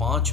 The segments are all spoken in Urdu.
5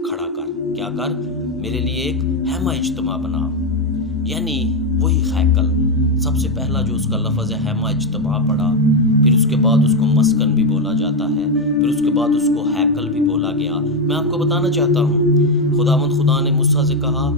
کھڑا کر، کیا کر، میرے لیے ایک خیمہ اجتماع بنا، یعنی وہی ہیکل۔ سب سے پہلا جو اس کا لفظ ہے خیمہ اجتماع پڑا، پھر اس کے بعد اس کو مسکن بھی بولا جاتا ہے، پھر اس کے بعد اس کو ہیکل بھی بولا گیا۔ میں آپ کو بتانا چاہتا ہوں، خداوند خدا نے موسیٰ سے کہا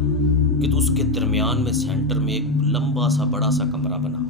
کہ تو اس کے درمیان میں سینٹر میں ایک لمبا سا بڑا سا کمرہ بنا،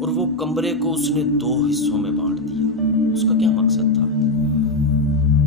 اور وہ کمرے کو اس نے 2 حصوں میں بانٹ دیا۔ اس کا کیا مقصد تھا؟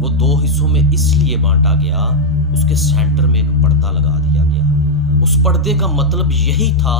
وہ 2 حصوں میں اس لیے بانٹا گیا، اس کے سینٹر میں ایک پردہ لگا دیا گیا۔ اس پردے کا مطلب یہی تھا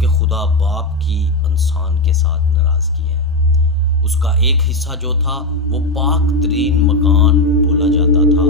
کہ خدا باپ کی انسان کے ساتھ ناراضگی ہے۔ اس کا ایک حصہ جو تھا وہ پاک ترین مکان بولا جاتا تھا،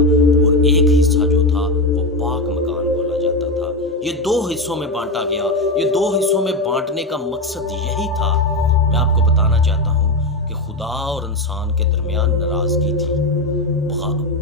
اور ایک حصہ جو تھا وہ پاک مکان بولا جاتا تھا۔ یہ 2 حصوں میں بانٹا گیا۔ یہ 2 حصوں میں بانٹنے کا مقصد یہی تھا۔ میں آپ کو بتانا چاہتا ہوں کہ خدا اور انسان کے درمیان ناراضگی تھی،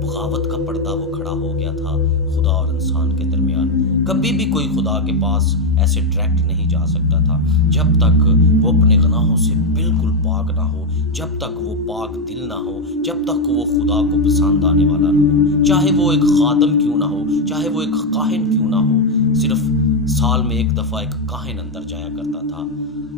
بغاوت کا پردہ وہ کھڑا ہو گیا تھا خدا اور انسان کے درمیان۔ کبھی بھی کوئی خدا کے پاس ایسے ڈائریکٹ نہیں جا سکتا تھا جب تک وہ اپنے گناہوں سے بالکل پاک نہ ہو، جب تک وہ پاک دل نہ ہو، جب تک وہ خدا کو پسند آنے والا نہ ہو، چاہے وہ ایک خادم کیوں نہ ہو، چاہے وہ ایک کاہن کیوں نہ ہو۔ صرف سال میں ایک دفعہ ایک کاہن اندر جایا کرتا تھا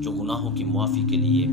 جو گناہوں کی معافی کے لیے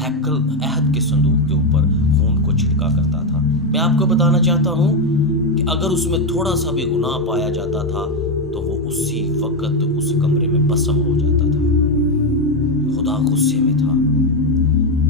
ہیکل عہد کے صندوق کے اوپر خون کو چھڑکا کرتا تھا۔ میں آپ کو بتانا چاہتا ہوں کہ اگر اس میں تھوڑا سا بھی گناہ پایا جاتا تھا تو وہ اسی وقت اس کمرے میں بسم ہو جاتا تھا۔ خدا غصے میں تھا،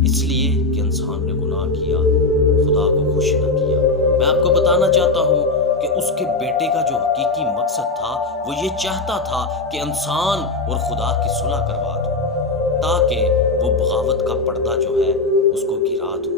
اس لیے کہ انسان نے گناہ کیا، خدا کو خوش نہ کیا۔ میں آپ کو بتانا چاہتا ہوں کہ اس کے بیٹے کا جو حقیقی مقصد تھا وہ یہ چاہتا تھا کہ انسان اور خدا کی صلح کروا دو، تاکہ وہ بغاوت کا پردہ جو ہے اس کو گرا دو۔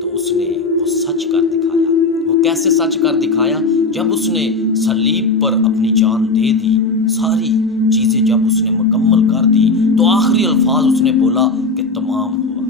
تو اس نے وہ سچ کر دکھایا۔ وہ کیسے سچ کر دکھایا؟ جب اس نے صلیب پر اپنی جان دے دی، ساری چیزیں جب اس نے مکمل کر دی، تو آخری الفاظ اس نے بولا کہ تمام ہوا۔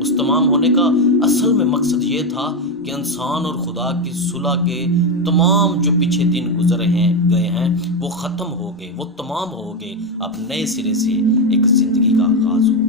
اس تمام ہونے کا اصل میں مقصد یہ تھا کہ انسان اور خدا کی صلح کے تمام جو پیچھے دن گزرے گئے ہیں وہ ختم ہو گئے، وہ تمام ہو گئے۔ اب نئے سرے سے ایک زندگی کا آغاز ہوا۔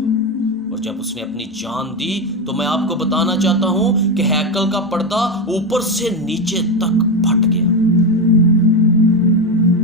اور جب اس نے اپنی جان دی تو میں آپ کو بتانا چاہتا ہوں کہ ہیکل کا پردہ اوپر سے نیچے تک پھٹ گیا۔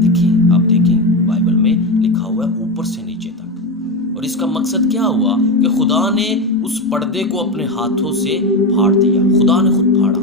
دیکھیں، آپ دیکھیں بائبل میں لکھا ہوا ہے اوپر سے نیچے تک۔ اور اس کا مقصد کیا ہوا کہ خدا نے اس پردے کو اپنے ہاتھوں سے پھاڑ دیا، خدا نے خود پھاڑا،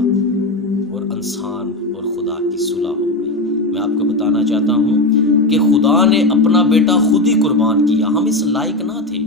اور انسان اور خدا کی صلح ہو گئی۔ میں آپ کو بتانا چاہتا ہوں کہ خدا نے اپنا بیٹا خود ہی قربان کیا۔ ہم اس لائق نہ تھے،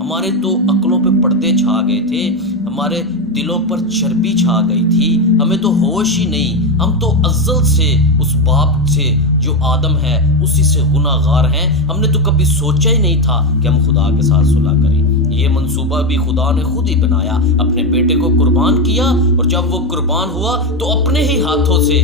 ہمارے تو عقلوں پہ پردے چھا گئے تھے، ہمارے دلوں پر چربی چھا گئی تھی، ہمیں تو ہوش ہی نہیں۔ ہم تو ازل سے اس باپ سے جو آدم ہے اسی سے گناہ گار ہیں۔ ہم نے تو کبھی سوچا ہی نہیں تھا کہ ہم خدا کے ساتھ صلح کریں۔ یہ منصوبہ بھی خدا نے خود ہی بنایا، اپنے بیٹے کو قربان کیا، اور جب وہ قربان ہوا تو اپنے ہی ہاتھوں سے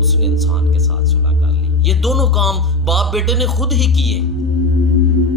اس نے انسان کے ساتھ صلح کر لی۔ یہ دونوں کام باپ بیٹے نے خود ہی کیے۔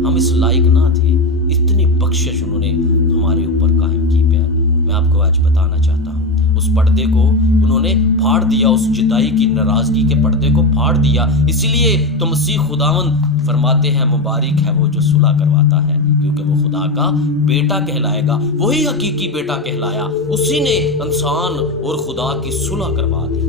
ہم اس لائق نہ تھے، اتنی بخشش انہوں نے ہمارے اوپر قائم کی۔ میں آپ کو آج بتانا چاہتا ہوں، اس پردے کو انہوں نے پھاڑ دیا، اس جدائی کی ناراضگی کے پردے کو پھاڑ دیا۔ اسی لیے تو مسیح خداوند فرماتے ہیں مبارک ہے وہ جو صلح کرواتا ہے، کیونکہ وہ خدا کا بیٹا کہلائے گا۔ وہی حقیقی بیٹا کہلایا، اسی نے انسان اور خدا کی صلح کروا دی۔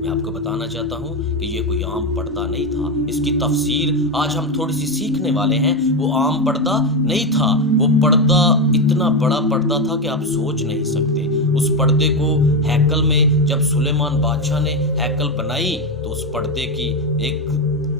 میں آپ کو بتانا چاہتا ہوں کہ یہ کوئی عام پردہ نہیں تھا۔ اس کی تفسیر آج ہم تھوڑی سی سیکھنے والے ہیں۔ وہ عام پردہ نہیں تھا، وہ پردہ اتنا بڑا پردہ تھا کہ آپ سوچ نہیں سکتے۔ اس پردے کو ہیکل میں جب سلیمان بادشاہ نے ہیکل بنائی تو اس پردے کی ایک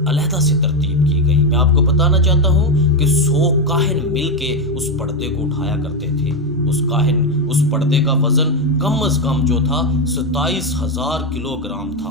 علیحدہ سے ترتیب کی گئی۔ میں آپ کو بتانا چاہتا ہوں کہ 100 کاہن مل کے اس پردے کو اٹھایا کرتے تھے۔ اس پردے کا وزن کم از کم جو تھا 27,000 کلو گرام تھا۔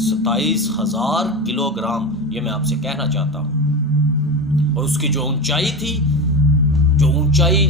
27,000 کلو گرام، یہ میں آپ سے کہنا چاہتا ہوں۔ اور اس کی جو اونچائی تھی،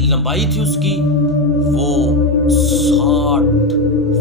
لمبائی تھی اس کی، وہ 60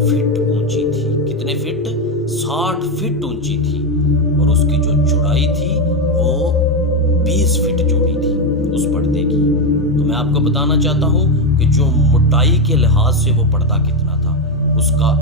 فٹ اونچی تھی۔ کتنے فٹ؟ 60 فٹ اونچی تھی۔ اور اس کی جو چوڑائی تھی وہ 20 فٹ چوڑی تھی اس پردے کی۔ تو میں آپ کو بتانا چاہتا ہوں کہ جو موٹائی کے لحاظ سے وہ پردہ کتنا تھا، اس کا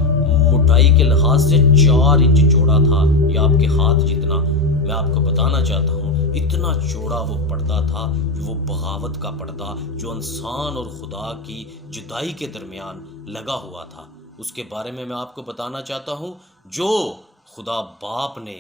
موٹائی کے لحاظ سے 4 انچ چوڑا تھا، یا آپ کے ہاتھ جتنا۔ میں آپ کو بتانا چاہتا ہوں اتنا چوڑا وہ پردہ تھا، وہ بغاوت کا پردہ جو انسان اور خدا کی جدائی کے درمیان لگا ہوا تھا۔ اس کے بارے میں آپ کو بتانا چاہتا ہوں، جو خدا باپ نے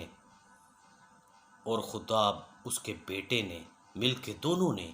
اور خدا اس کے بیٹے نے مل کے دونوں نے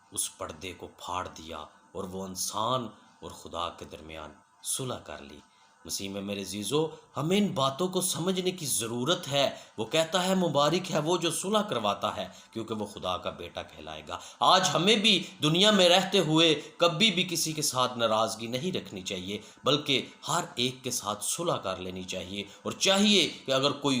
اس پردے کو پھاڑ دیا اور وہ انسان اور خدا کے درمیان صلح کر لی۔ مسیح میں میرے عزیزو، ہمیں ان باتوں کو سمجھنے کی ضرورت ہے۔ وہ کہتا ہے مبارک ہے وہ جو صلح کرواتا ہے، کیونکہ وہ خدا کا بیٹا کہلائے گا۔ آج ہمیں بھی دنیا میں رہتے ہوئے کبھی بھی کسی کے ساتھ ناراضگی نہیں رکھنی چاہیے، بلکہ ہر ایک کے ساتھ صلح کر لینی چاہیے، اور چاہیے کہ اگر کوئی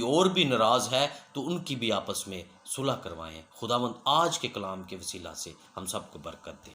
اور بھی ناراض ہے تو ان کی بھی آپس میں صلح کروائیں۔ خداوند آج کے کلام کے وسیلہ سے ہم سب کو برکت دے۔